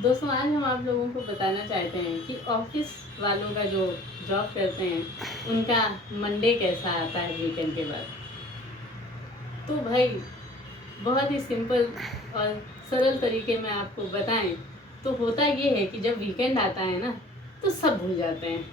दोस्तों, आज हम आप लोगों को बताना चाहते हैं कि ऑफिस वालों का जो जॉब करते हैं उनका मंडे कैसा आता है वीकेंड के बाद। तो भाई, बहुत ही सिंपल और सरल तरीके में आपको बताएं तो होता ये है कि जब वीकेंड आता है ना, तो सब भूल जाते हैं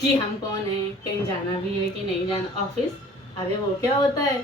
कि हम कौन हैं, कहीं जाना भी है कि नहीं जाना ऑफिस। अरे वो क्या होता है।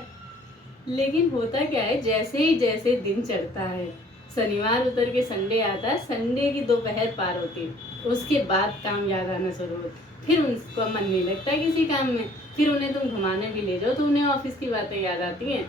लेकिन होता क्या है, जैसे दिन चढ़ता है, शनिवार उतर के संडे आता है, संडे की दोपहर पार होती है, उसके बाद काम याद आना शुरू होता, फिर उनका मन नहीं लगता किसी काम में। फिर उन्हें तुम घुमाने भी ले जाओ तो उन्हें ऑफिस की बातें याद आती हैं।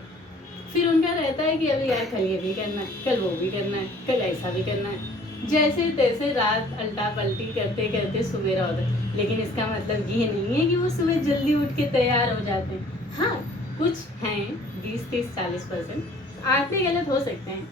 फिर उनका रहता है कि अभी यार कल ये भी करना है, कल वो भी करना है, कल ऐसा भी करना है। जैसे तैसे रात अल्टा पल्टी करते करते सवेरा होता है। लेकिन इसका मतलब ये नहीं है कि वो सुबह जल्दी उठ के तैयार हो जाते हैं। हाँ, कुछ हैं 20, 30, 40% आंकड़े गलत हो सकते हैं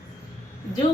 जो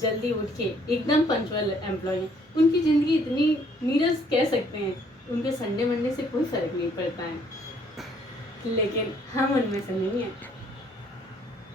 जल्दी उठ के एकदम पंचुअल एम्प्लॉय हैं। उनकी ज़िंदगी इतनी नीरस कह सकते हैं, उनके संडे मंडे से कोई फ़र्क नहीं पड़ता है। लेकिन हम उनमें से नहीं हैं।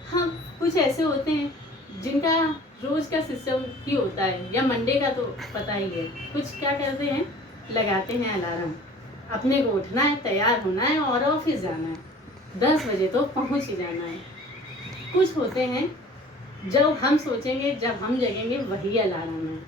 हाँ, कुछ ऐसे होते हैं जिनका रोज का सिस्टम ही होता है, या मंडे का तो पता ही है। कुछ क्या करते हैं, लगाते हैं अलार्म, अपने को उठना है, तैयार होना है और ऑफिस जाना है, 10 बजे तो पहुंच ही जाना है। कुछ होते हैं जब हम सोचेंगे, जब हम जगेंगे वही अलार्म है।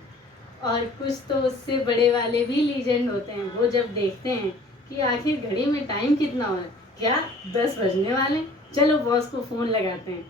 और कुछ तो उससे बड़े वाले भी लीजेंड होते हैं, वो जब देखते हैं कि आखिर घड़ी में टाइम कितना हो रहा है, क्या 10 बजने वाले, चलो बॉस को फ़ोन लगाते हैं।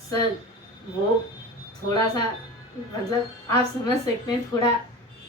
सर, वो थोड़ा सा, मतलब आप समझ सकते हैं, थोड़ा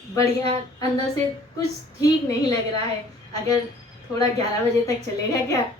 बढ़िया अंदर से कुछ ठीक नहीं लग रहा है, अगर थोड़ा 11 बजे तक चलेगा क्या।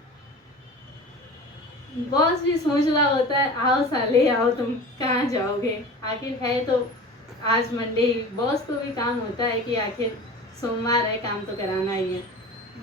बॉस भी सोच रहा होता है, आओ साले आओ, तुम कहाँ जाओगे, आखिर है तो आज मंडे ही। बॉस को भी काम होता है कि आखिर सोमवार है, काम तो कराना ही है।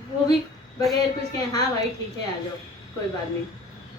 वो भी बगैर कुछ कहे, हाँ भाई ठीक है आ जाओ, कोई बात नहीं।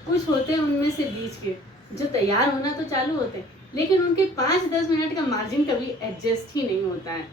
कुछ होते हैं उनमें से बीच के जो तैयार होना तो चालू होते हैं, लेकिन उनके 5-10 मिनट का मार्जिन कभी एडजस्ट ही नहीं होता है।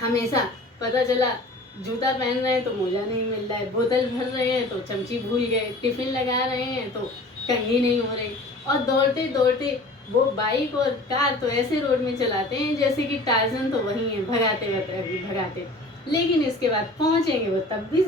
हमेशा पता चला जूता पहन रहे हैं तो मोजा नहीं मिल रहा है, बोतल भर रहे हैं तो चमची भूल गए, टिफिन लगा रहे हैं तो कंघी नहीं हो रही। और दौड़ते दौड़ते वो बाइक और कार तो ऐसे रोड में चलाते हैं जैसे कि टार्जन तो वही है, भगाते भगाते भगाते। लेकिन इसके बाद पहुंचेंगे वो तब भी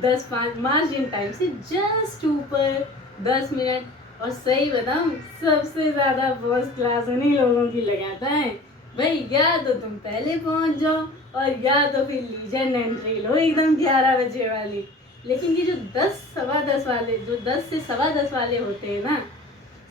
10-5 मार्जिन टाइम से जस्ट ऊपर 10 मिनट। और सही बताऊं, सबसे ज्यादा फर्स्ट क्लास उन्हीं लोगों की लगाता है। भाई, या तो तुम पहले पहुंच जाओ और या तो फिर लीजेंड एंट्री लो एकदम 11 बजे वाली। लेकिन ये जो 10 सवा 10 वाले, जो 10 से 10:15 वाले होते हैं ना,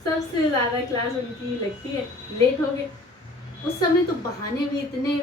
सबसे ज़्यादा क्लास उनकी लगती है। लेट हो गए, उस समय तो बहाने भी इतने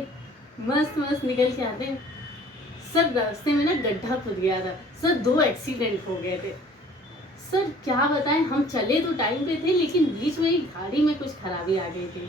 मस्त मस्त निकल के आते हैं। सर, रास्ते में ना गड्ढा खुद गया था, सर 2 एक्सीडेंट हो गए थे, सर क्या बताएं, हम चले तो टाइम पे थे लेकिन बीच में ही गाड़ी में कुछ खराबी आ गई थी।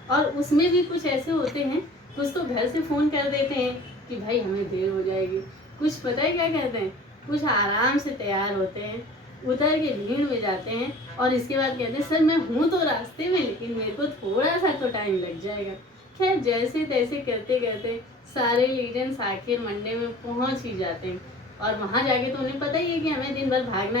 और उसमें भी कुछ ऐसे होते हैं, कुछ तो घर से फ़ोन कर देते हैं कि भाई हमें देर हो जाएगी। कुछ पता है क्या कहते हैं, कुछ आराम से तैयार होते हैं, उतर के भीड़ में जाते हैं और इसके बाद कहते हैं सर मैं हूँ तो रास्ते में, लेकिन मेरे को थोड़ा सा तो टाइम लग जाएगा। खैर, जैसे तैसे करते करते सारे लीजेंड्स आखिर मंडे में पहुँच ही जाते हैं। और वहाँ जाके तो उन्हें पता ही है कि हमें दिन भर भागना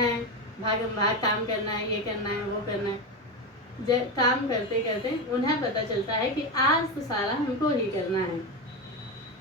है, भाग भाग काम करना है, ये करना है, वो करना है। काम करते करते उन्हें पता चलता है कि आज तो सारा हमको ही करना है।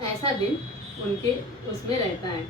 ऐसा दिन उनके उसमें रहता है।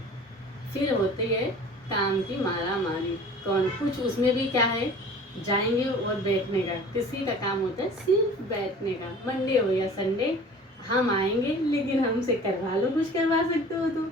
फिर होती है काम की मारा मारी। कौन कुछ उसमें भी क्या है, जाएंगे और बैठने का, किसी का काम होता है सिर्फ बैठने का, मंडे हो या संडे। हम आएंगे लेकिन हमसे करवा लो, कुछ करवा सकते हो तो।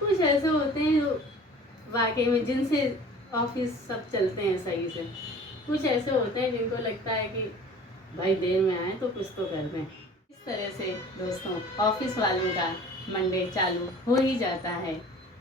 कुछ ऐसे होते हैं जो वाकई में जिनसे ऑफिस सब चलते हैं सही से। कुछ ऐसे होते हैं जिनको लगता है कि भाई देर में आए तो कुछ तो कर दें। इस तरह से दोस्तों, ऑफिस वालों का मंडे चालू हो ही जाता है।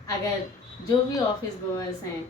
अगर जो भी ऑफिस गोअर्स हैं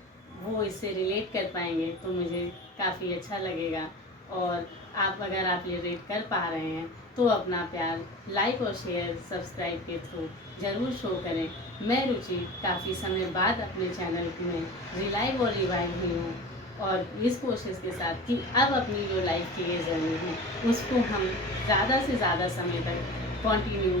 वो इससे रिलेट कर पाएंगे तो मुझे काफ़ी अच्छा लगेगा। और अगर आप ये रिलेट कर पा रहे हैं तो अपना प्यार लाइक और शेयर सब्सक्राइब के थ्रू ज़रूर शो करें। मैं रुचि काफ़ी समय बाद अपने चैनल में रिलाइव और रिवाइव हुई हूँ, और इस कोशिश के साथ कि अब अपनी जो लाइफ की ये जर्नी है उसको हम ज़्यादा से ज़्यादा समय तक कंटिन्यू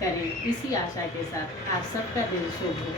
करें, इसी आशा के साथ आप सबका दिन शुभ हो।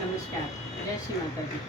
नमस्कार, जय श्री माता दी।